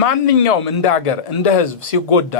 ማንኛውም እንደ ሀገር እንደ ህዝብ ሲጎዳ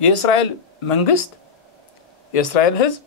የእስራኤል መንግስት የእስራኤል ህዝብ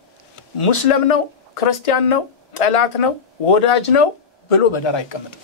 ሙስሊም ነው ክርስቲያን ነው ጠላት ነው ወዳጅ ነው ብሎ በዳር አይቀመጥም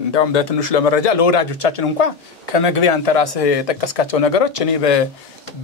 እንደውም በትንሽ ለመረጃ ለወዳጆቻችን እንኳን ከመግቢያ አንተ ራስህ የጠቀስካቸው ነገሮች እኔ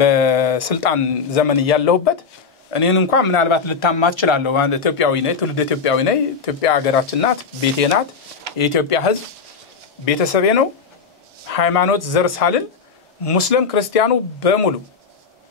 በስልጣን ዘመን ያለሁበት እኔን እንኳን ምናልባት ልታማት ይችላል አንድ ኢትዮጵያዊ ነኝ ትውልደ ኢትዮጵያዊ ነኝ ኢትዮጵያ ሀገራችን ናት ቤቴ ናት የኢትዮጵያ ህዝብ ቤተሰቤ ነው ሃይማኖት ዘር ሳልን ሙስሊም ክርስቲያኑ በሙሉ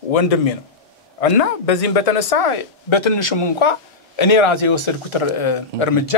ወንድሜ ነው እና በዚህም በተነሳ በትንሹም እንኳን እኔ ራሴ የወሰድኩት እርምጃ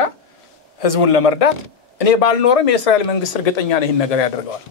ህዝቡን ለመርዳት እኔ ባልኖርም የእስራኤል መንግስት እርግጠኛ ነው ይሄን ነገር ያደርጋል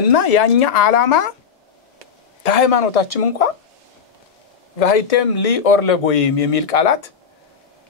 እና ያኛ ዓላማ ከሃይማኖታችን እንኳን ጋይተም ሊ ኦር ለጎይም የሚል ቃላት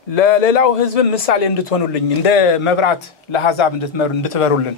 ለሌላው ህዝብ ምሳሌ እንድትሆኑልኝ እንደ መብራት ለሐዛብ እንድትበሩልን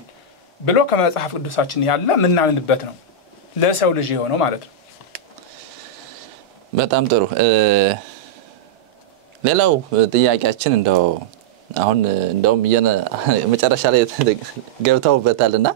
ብሎ ከመጽሐፍ ቅዱሳችን ያለ ምናምንበት ነው ለሰው ልጅ የሆነው ማለት ነው በጣም ጥሩ ሌላው ጥያቄያችን እንደው አሁን እንደውም መጨረሻ ላይ ገብተውበታልና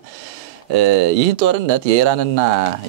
ይህ ጦርነት የኢራንና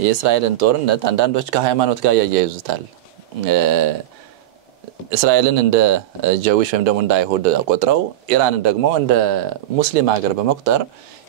የእስራኤልን ጦርነት አንዳንዶች ከሃይማኖት ጋር ያያይዙታል እስራኤልን እንደ ጀዊሽ ወይም ደግሞ እንደ አይሁድ ቆጥረው ኢራንን ደግሞ እንደ ሙስሊም ሀገር በመቁጠር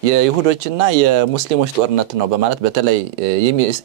የይሁዶችና የሙስሊሞች ጦርነት ነው በማለት በተለይ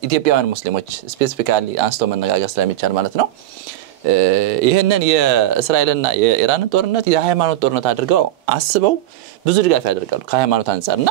ኢትዮጵያውያን ሙስሊሞች ስፔሲፊካሊ አንስቶ መነጋገር ስለሚቻል ማለት ነው ይሄንን የእስራኤልና የኢራንን ጦርነት የሃይማኖት ጦርነት አድርገው አስበው ብዙ ድጋፍ ያደርጋሉ ከሃይማኖት አንፃርና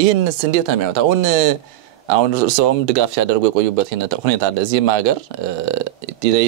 ይሄንስ እንዴት ነው የሚያዩት አሁን እርሶም ድጋፍ ሲያደርጉ የቆዩበት ሁኔታ አለ እዚህም ሀገር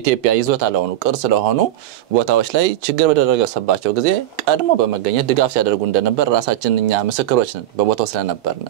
ኢትዮጵያ ይዞታል አሁን ቅርስ ስለሆኑ ቦታዎች ላይ ችግር በደረሰባቸው ጊዜ ቀድሞ በመገኘት ድጋፍ ሲያደርጉ እንደነበር ራሳችን እኛ ምስክሮች ነን በቦታው ስለነበርና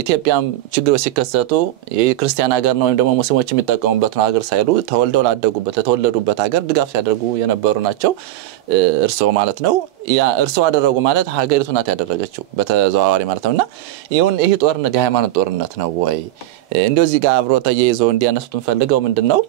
ኢትዮጵያም ችግሮች ሲከሰቱ የክርስቲያን ሀገር ነው ወይም ደግሞ ሙስሊሞች የሚጠቀሙበት ነው ሀገር ሳይሉ ተወልደው ላደጉበት ተወለዱበት ሀገር ድጋፍ ሲያደርጉ የነበሩ ናቸው እርሶ ማለት ነው ያ እርሶ አደረጉ ማለት ሀገሪቱ ናት ያደረገችው በተዘዋዋሪ ማለት ነውና ይሄ ጦርነት የሃይማኖት ጦርነት ነው ወይ እንደዚህ ጋር አብሮ ተያይዞ እንዲያነሱትን ፈልገው ምንድነው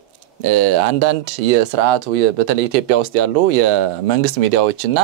አንዳንድ የሥርዓቱ በተለይ ኢትዮጵያ ውስጥ ያሉ የመንግስት ሚዲያዎችና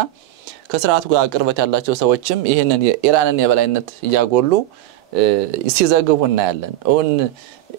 ከሥርዓቱ ጋር ቅርበት ያላቸው ሰዎችም ይሄንን የኢራንን የበላይነት ያጎሉ ሲዘግቡና ያለን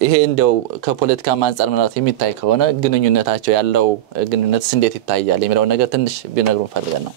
ይሄ እንደው ከፖለቲካ ማንጻር ምናልባት የሚታይ ከሆነ ግንኙነታቸው ያለው ግንኙነትስ እንዴት ይታያል የሚለው ነገር ትንሽ ቢነግሩን ፈልገን ነው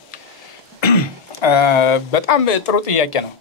በጣም ጥሩ ጥያቄ ነው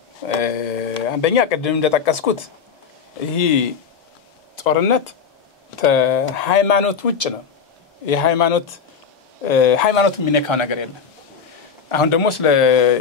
አንደኛ ቀደም እንደተጠቀስኩት ይሄ ጦርነት ሃይማኖት ውጭ ነው የሃይማኖት የሚነካው ነገር የለም አሁን ደግሞ ስለ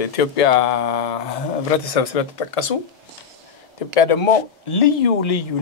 ኢትዮጵያ ህብረተሰብ ስለተጠቀሱ ኢትዮጵያ ደግሞ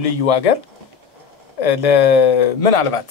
ልዩ ሀገር ለምናልባት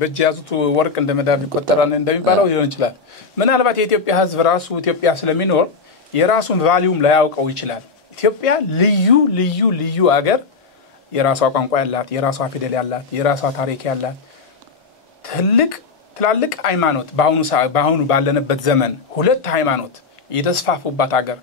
በጃዙቱ ወርቅ እንደመዳብ ይቆጠራል እንደሚባለው ይሆን ይችላል ምናልባት የኢትዮጵያ ህዝብ ራሱ ኢትዮጵያ ስለሚኖር የራሱን ቫልዩም ላያውቀው ይችላል ኢትዮጵያ ልዩ ሀገር የራሷ ቋንቋ ያላት የራሷ ፊደል ያላት የራሷ ታሪክ ያላት ትላልቅ ሃይማኖት በአሁኑ ባለንበት ዘመን ሁለት ሃይማኖት የተስፋፉባት ሀገር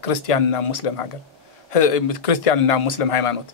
ክርስቲያንና ሙስሊም ሃይማኖት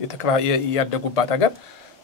ያደጉባት ሀገር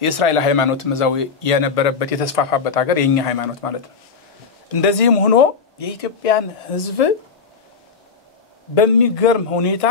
የእስራኤል ሃይማኖት መዛው የነበረበት የተስፋፋበት ሀገር የኛ ሃይማኖት ማለት ነው እንደዚህም ሆኖ የኢትዮጵያን ህዝብ በሚገርም ሁኔታ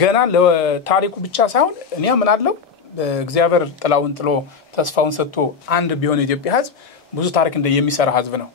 ገና ለታሪኩ ብቻ ሳይሆን እኔ አምናለሁ እግዚአብሔር ጥላውን ጥሎ ተስፋውን ሰጥቶ አንድ ቢሆን የኢትዮጵያ ህዝብ ብዙ ታሪክ እንደሚሰራ ህዝብ ነው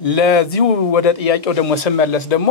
ለዚሁ ወደ ጥያቄው ደግሞ ስመለስ ደግሞ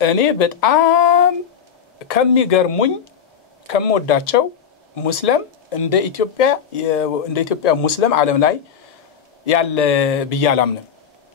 እኔ በጣም ከሚገርሙኝ ከመወዳቸው ሙስሊም እንደ ኢትዮጵያ ሙስሊም ዓለም ላይ ያለ በያላምነም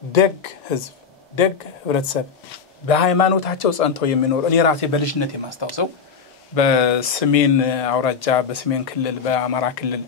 ደግ ህዝብ ደግ ህብረተሰብ በሃይማኖታቸው ጸንተው የሚኖር እኔ ራሴ በልጅነት የማስታውሰው በሰሜን አውራጃ በሰሜን ክልል በአማራ ክልል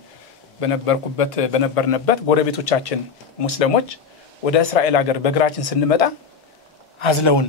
በነበርንበት ጎረቤቶቻችን ሙስሊሞች ወደ እስራኤል ሀገር በእግራችን ስንመጣ አዝለውን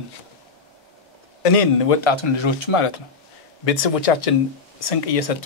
እኔን ወጣቱን ልጆች ማለት ነው ቤተሰቦቻችን ስንቅ እየሰጡ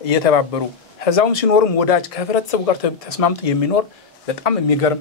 እየተባበሩ ህዛውን ሲኖርም ወዳጅ ከህብረተሰቡ ጋር ተስማምቶ የሚኖር በጣም የሚገርም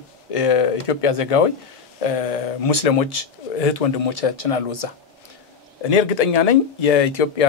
ኢትዮጵያ ዘጋዊ ሙስሊሞች እህት ወንድሞቻችን አሉዛ እኔ እርግጠኛ ነኝ የኢትዮጵያ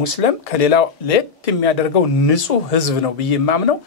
ሙስሊም ከሌላው ለየት የሚያደርገው ንጹህ ህዝብ ነው ብዬ ማምነው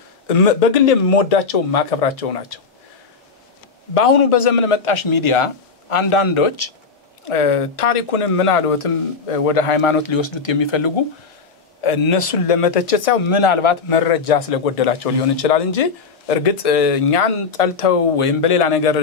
በግል የምወዳቸው ማከብራቸው ናቸው በአሁኑ በዘመን መጣሽ ሚዲያ አንዳንዶች ታሪኩንም ምናልባትም ወደ ሃይማኖት ሊወስዱት የሚፈልጉ እነሱን ለመተቸት ሳይሆን ምናልባት መረጃ ስለጎደላቸው ሊሆን ይችላል እንጂ እርግጥ እኛን ጠልተው ወይም በሌላ ነገር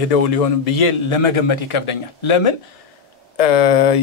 ሄደው ሊሆን ብዬ ለመገመት ይከብደኛል ለምን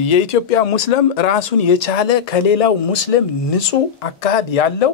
የኢትዮጵያ ሙስሊም ራሱን የቻለ ከሌላው ሙስሊም ንጹህ አካድ ያለው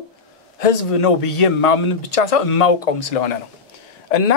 ህዝብ ነው ብዬ ማምን ብቻ ሳይሆን ማውቀውም ስለሆነ ነው እና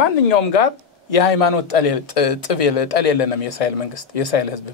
ማንኛውም ጋር የሃይማኖት ጠለየለንም የእስራኤል መንግስት የእስራኤል ህዝብ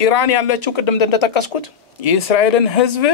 ኢራን ያለችው ቅድም እንደተጠቀስኩት የእስራኤልን ህዝብ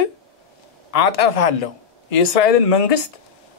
አጠፋለሁ የእስራኤልን መንግስት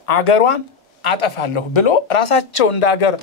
አገሯን አጠፋለሁ ብሎ ራሳቸው እንደ ሀገር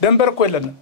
ደንበር ቆይለንም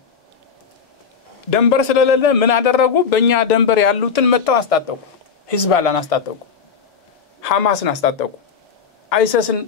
ደንበር ስለሌለ ምን አደረጉ በእኛ ደንበር ያሉትን መተው አስታጠቁ ሂዝባላን አስታጠቁ ሐማስን አስታጠቁ አይሰስን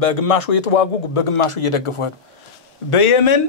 በግማሹ እየተዋጉ በግማሹ እየደገፉ ሄዱ በየመን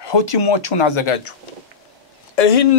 ሁቲሞቹን አዘጋጁ ይህን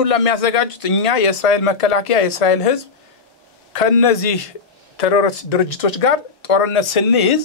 ሁሉ የሚያዘጋጁት እኛ የእስራኤል መከላከያ የእስራኤል ህዝብ ከነዚህ ቴሮሪስት ድርጅቶች ጋር ጦርነት ስንይዝ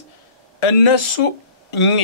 እነሱ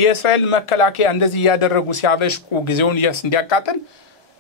የእስራኤል መከላከያ እንደዚህ ያደረጉ ሲያበሽቁ ጊዜውን እንዲያቃጥል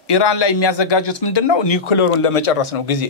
ኢራን ላይ የሚያዘጋጁት ምንድነው ኒውክሌሩን ለመጨረስ ነው ጊዜ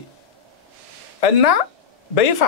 እና በይፋ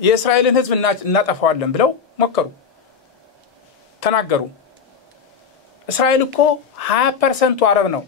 የእስራኤልን ህዝብ እናጠፋዋለን ብለው መከሩ ተናገሩ እስራኤል እኮ 20% አረብ ነው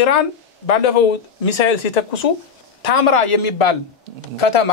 ኢራን ባለፈው ሚሳኤል ሲተኩሱ ታምራ የሚባል ከተማ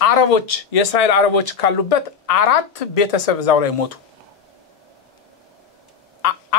አረቦች የእስራኤል አረቦች ካሉበት 4 ቤተሰብ ዛው ላይ ሞቱ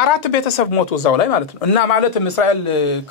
4 ቤተሰብ ሞቱ ዛው ላይ ማለት ነው እና ማለትም እስራኤል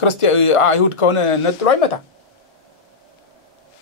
ክርስቲያን አይሁድ ከሆነ ነጥሎ አይመታ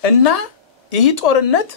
እና ይህ ጦርነት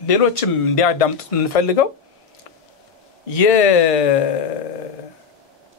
ሌሎችም እንዲያዳምጡት እንፈልገው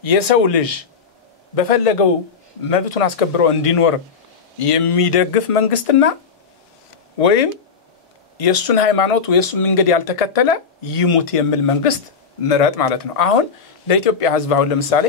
የሰው ልጅ በፈለገው መብቱን አስከብሮ እንዲኖር የሚደግፍ መንግስትና ወይም የሱን ሃይማኖት ወይሱን መንገድ ያልተከተለ ይሙት የሚል መንግስት ምረጥ ማለት ነው አሁን ለኢትዮጵያ ህዝብ አሁን ለምሳሌ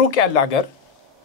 ሩቅ ያለ ሀገር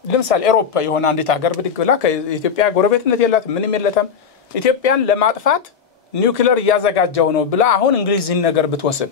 ለምሳሌ አውሮፓ የሆነ አንዲት ሀገር ብድግላ ከኢትዮጵያ ጎረቤትነት የላት ምንም የለታም ኢትዮጵያን ለማጥፋት ኒውክሌር ያዘጋጀው ነው ብላ አሁን እንግሊዝን ነገር ብትወስን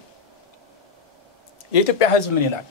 የኢትዮጵያ ህዝብ ምን ይላል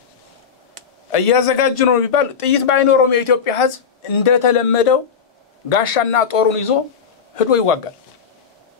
እያዘጋጁ ነው ቢባል ጥይት ባይኖርም የኢትዮጵያ ህዝብ እንደተለመደው ጋሻና ጦሩን ይዞ ሄዶ ይዋጋል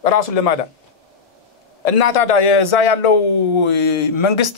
ራሱን ለማዳን እና ታዲያ የዛ ያለው መንግስት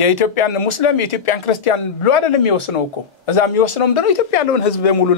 የኢትዮጵያን ሙስሊም የኢትዮጵያን ክርስቲያን ብሎ አይደለም የሚወስነው እኮ እዛ የሚወስነው ምንድነው ኢትዮጵያ ያለውን ህዝብ በሙሉ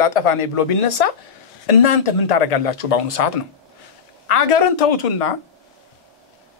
ላጠፋኔ ብሎ ቢነሳ እናንተ ምን ታረጋላችሁ ባሁኑ ሰዓት ነው አገርን ተውቱና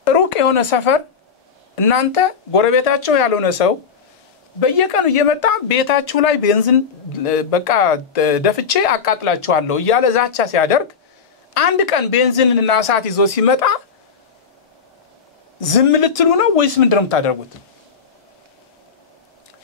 ሩቅ የሆነ ሰፈር እናንተ ጎረቤታቸው ያልሆነ ሰው በየቀኑ እየመጣ ቤታችሁ ላይ ቤንዚን በቃ ደፍቼ አቃጥላችኋለሁ እያለ ዛቻ ሲያደርግ አንድ ቀን ቤንዚንና እሳት ይዞ ሲመጣ ዝም ልትሉ ነው ወይስ ምንድነው የምታደርጉት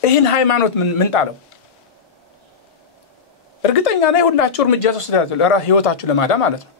ይህን ሃይማኖት ምን ጣለው እርግጠኛ ነኝ ሁላችሁ እርምጃ ተወስዳችሁ ህይወታችሁ ለማዳን ማለት ነው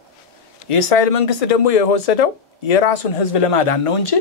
የእስራኤል መንግስት ደግሞ የወሰደው የራሱን ህዝብ ለማዳን ነው እንጂ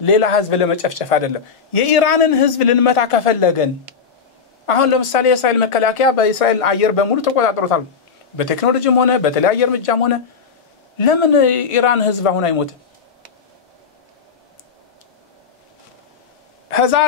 ሌላ ህዝብ ለመጨፍጨፍ አይደለም የኢራንን ህዝብ ልንመታ ከፈለገን አሁን ለምሳሌ የእስራኤል መከላከያ በእስራኤል አየር በሙሉ ተቆጣጥሮታል በቴክኖሎጂም ሆነ በተለያየ እርምጃም ሆነ ለምን ኢራን ህዝብ አሁን አይሞትም هذا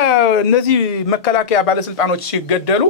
እነዚህ መከላከያ ባለስልጣኖች ሲገደሉ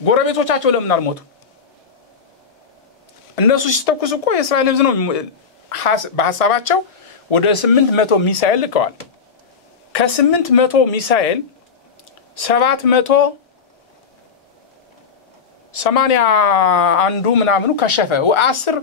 ጎረቤቶቻቸው ለምን አልሞቱ እነሱ ሲተኩሱ እኮ የእስራኤል ህዝብ ነው በሐሳባቸው ወደ 800 ሚሳኤል ልከዋል ከ800 ሚሳኤል 780 አንዱ ምናምኑ ከሸፈ 10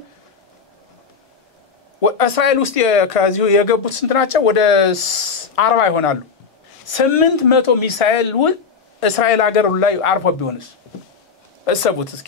እስራኤል ውስጥ ከዚሁ የገቡት ስንት ናቸው ወደ 40 ይሆናሉ 800 ሚሳኤል እስራኤል ሀገር ላይ አርፎ ቢሆንስ እሰቡት እስኪ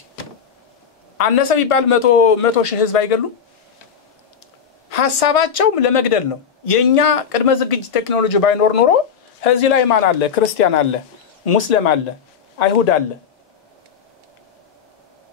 አነሰ ቢባል 100 ሺህ ህዝብ አይገሉ ሐሳባቸው ለመግደል ነው የኛ ቅድመ ዝግጅት ቴክኖሎጂ ባይኖር ኑሮ እዚህ ላይ ማን አለ ክርስቲያን አለ ሙስሊም አለ አይሁድ አለ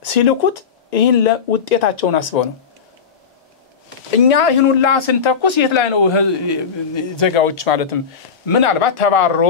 ሲልኩት ይሄን ለውጤታቸውን አስበው ነው እኛ ይሄን ሁላ ስንተኩስ የት ላይ ነው ዘጋዎች ማለትም ምን አልባት ተባሮ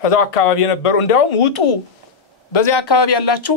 ከዛው አካባቢ የነበሩ እንዲያውም ውጡ በዚህ አካባቢ ያላችሁ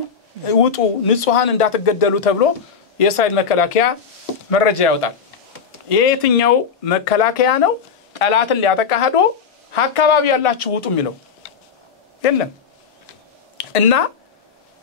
ውጡ ንጹሃን እንዳትገደሉ ተብሎ የእስራኤል መከላከያ መረጃ ያወጣል የትኛው መከላከያ ነው ጠላትን ሊያጠቃ ሄዶ አካባቢ ያላችሁ ውጡ የሚለው የለም እና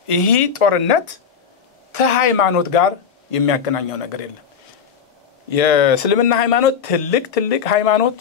ይሄ ጦርነት ከሃይማኖት ጋር የሚያገናኘው ነገር የለም የእስልምና ሃይማኖት ትልቅ ሃይማኖት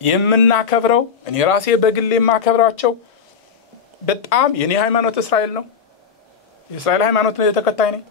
የምናከብረው እኔ ራሴ በግሌ ማከብራቸው በጣም የኔ ሃይማኖት እስራኤል ነው የእስራኤል ሃይማኖት ነው ተከታይ ነኝ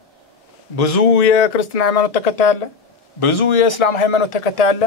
ብዙ የክርስቲያን ሃይማኖት ተከታይ አለ ብዙ የእስላም ሃይማኖት ተከታይ አለ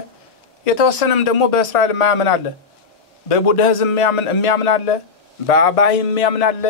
የተወሰነም ደግሞ በእስራኤል ማያምን አለ በቡድሂዝም የሚያምን አለ በአባይም የሚያምን አለ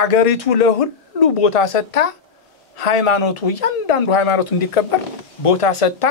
አገሪቱ ለሁሉ ቦታ ሰጣ ሃይማኖቱ ያንዳንዱ ሃይማኖቱ እንዲከበር ቦታ ሰጣ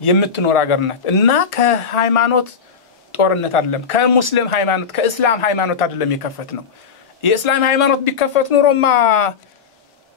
የምትኖር ሀገር ናት እና ከሃይማኖት ጦርነት አይደለም ከሙስሊም ሃይማኖት ከእስላም ሃይማኖት አይደለም የከፈት ነው የእስላም ሃይማኖት ቢከፈት ኖሮማ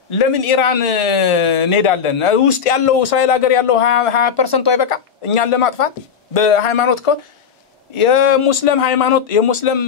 ለምን ኢራን እንሄዳለን ውስጥ ያለው እስራኤል ሀገር ያለው 20% አይበቃ እኛን ለማጥፋት በሃይማኖት ከሆነ የሙስሊም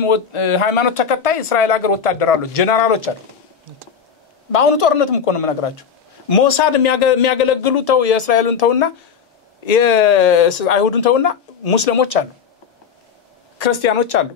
ሃይማኖት ተከታይ እስራኤል ሀገር ወታደራሎች ጀነራሎች አሉ በአሁኑ ጦርነትም እኮ ነው መነግራችሁ ሞሳድ የሚያገለግሉ ተው የእስራኤልን ተውና የአይሁድን ተውና ሙስሊሞች አሉ ክርስቲያኖች አሉ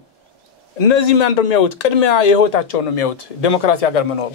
እነዚህ ማን እንደሚያዩት ቅድሚያ የህይወታቸው ነው የሚያዩት ዲሞክራሲ ሀገር መኖሩ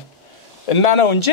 እና ነው እንጂ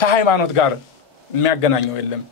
ከሃይማኖት ጋር የሚያገናኘው የለም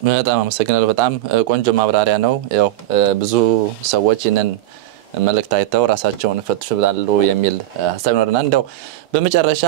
በጣም አመሰግናለሁ በጣም ቆንጆ ማብራሪያ ነው ያው ብዙ ሰዎች እነን መልእክት አይተው ራሳቸውን ፈትሹ ብላሉ የሚል ሐሳብ ይኖርና እንደው በመጨረሻ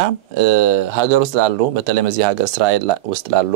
ሀገር ውስጥ ላሉ በተለይ እዚህ ሀገር እስራኤል ውስጥ ላሉ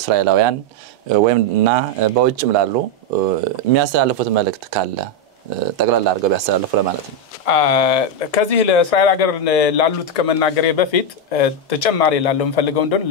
እስራኤላውያን ወይምና በውጭም ላሉ የሚያስተላልፉት መልእክት ካለ ጠቅላላ አድርገው ቢያስተላልፉ ለማለት ነው ከዚህ ለእስራኤል ሀገር ላሉት ከመናገሬ በፊት ተጨማሪ ላለው ፈልገው እንደሆነ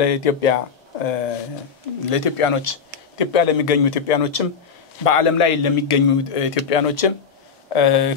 ለኢትዮጵያኖች ኢትዮጵያ ለሚገኙ ኢትዮጵያኖችም በአለም ላይ ለሚገኙ ኢትዮጵያኖችም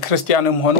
ክርስቲያንም ሆኑ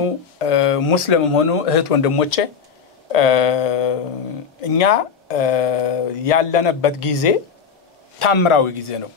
ሙስሊምም ሆኑ እህት ወንድሞቼ እኛ ያለነበት ጊዜ ታምራዊ ጊዜ ነው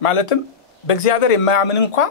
ማለትም በእግዚአብሔር የማያምን እንኳን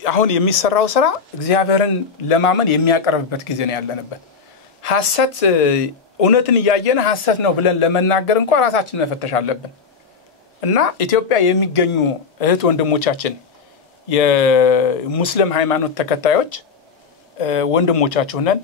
አሁን የሚሰራው ስራ እግዚአብሔርን ለማመን የሚያቀርብበት ጊዜ ነው ያለንበት ሐሰት እውነትን ያያየነ ሐሰት ነው ብለን ለመናገር እንኳን ራሳችንን መፈተሽ አለብን እና ኢትዮጵያ የሚገኙ እህት ወንድሞቻችን የሙስሊም ሃይማኖት ተከታዮች ወንድሞቻችን ነን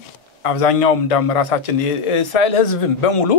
አብዛኛው እንዳም ራሳችን የእስራኤል ህዝብን በሙሉ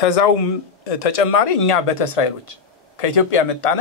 ተዛውም ተጨማሪ እኛ በተእስራኤሎች ከኢትዮጵያ መጣነ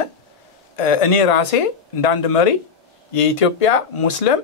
እኔ ራሴ እንዳንድ መሪ የኢትዮጵያ ሙስሊም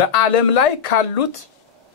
በአለም ላይ ካሉት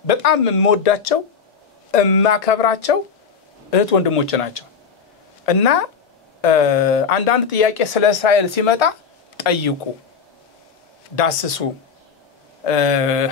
በጣም የምወዳቸው እማከብራቸው እህት ወንድሞች ናቸው እና አንዳንድ ጥያቄ ስለ እስራኤል ሲመጣ ጠይቁ ዳስሱ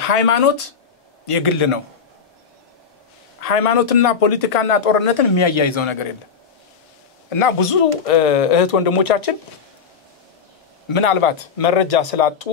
ሃይማኖት የግል ነው ሃይማኖትና ፖለቲካና ጦርነትን የሚያያይዘው ነገር የለም እና ብዙ እህት ወንድሞቻችን ምናልባት መረጃ ስላጡ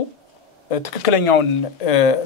ትክክለኛውን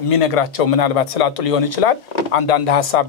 የሚነግራቸው ምናልባት ስላጡ ሊሆን ይችላል አንዳንድ ሐሳብ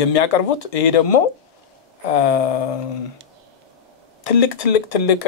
የሚያቀርቡት ይሄ ደግሞ ትልቅ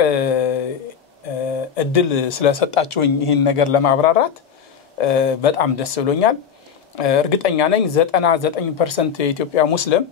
እድል ስለሰጣችሁኝ ይሄን ነገር ለማብራራት በጣም ደስ ብሎኛል እርግጠኛ ነኝ 99% የኢትዮጵያ ሙስሊም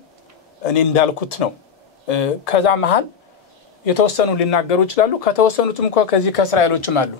እኔ እንዳልኩት ነው ከዛ መሃል የተወሰኑ ሊናገሩ ይችላሉ ከተወሰኑትም እንኳን ከዚህ ከእስራኤሎችም አሉ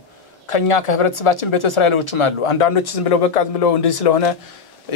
ከኛ ከህብረተሰባችን በተእስራኤሎችም አሉ አንዳንዶች ዝም ብለው በቃ ዝም ብለው እንደዚህ ስለሆነ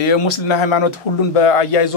የሙስሊም ሃይማኖት ሁሉን በአያይዞ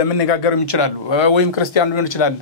ለመነጋገር ይችላሉ ወይም ክርስቲያን ሊሆን ይችላል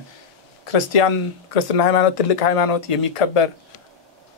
ክርስትና ሃይማኖት ትልቅ ሃይማኖት የሚከበር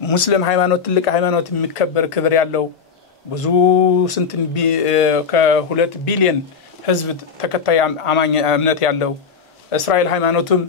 ሙስሊም ሃይማኖት ትልቅ ሃይማኖት የሚከበር ክብር ያለው ብዙ ስንት ከ2 ቢሊዮን ህዝብ ተከታይ አማኝ እምነት ያለው እስራኤል ሃይማኖቱም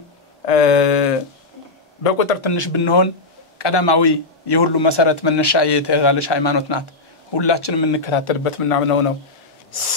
በቁጥር ትንሽ ብንሆን ቀደማዊ የሁሉ መሰረት መነሻ የተያለሽ ሃይማኖት ናት ሁላችንም እንከታተልበት ምናምነው ነው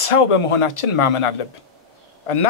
ሰው በመሆናችን ማመን አለብን እና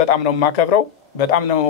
በጣም ነው ማከብረው በጣም ነው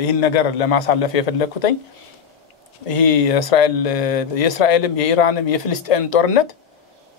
ይሄን ነገር ለማሳለፍ የፈለኩትኝ ይሄ የእስራኤልም የኢራንም የፍልስጤም ጦርነት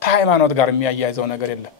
ከሃይማኖት ጋር የሚያያይዘው ነገር የለም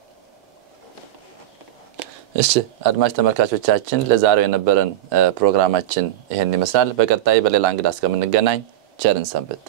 እሺ አድማጭ ተመልካቾቻችን ለዛሬው የነበረን ፕሮግራማችን ይሄን ይመስላል በቀጣይ በሌላ እንግዳ እስከምንገናኝ ቸርን ሰንብት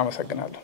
አመሰግናለሁ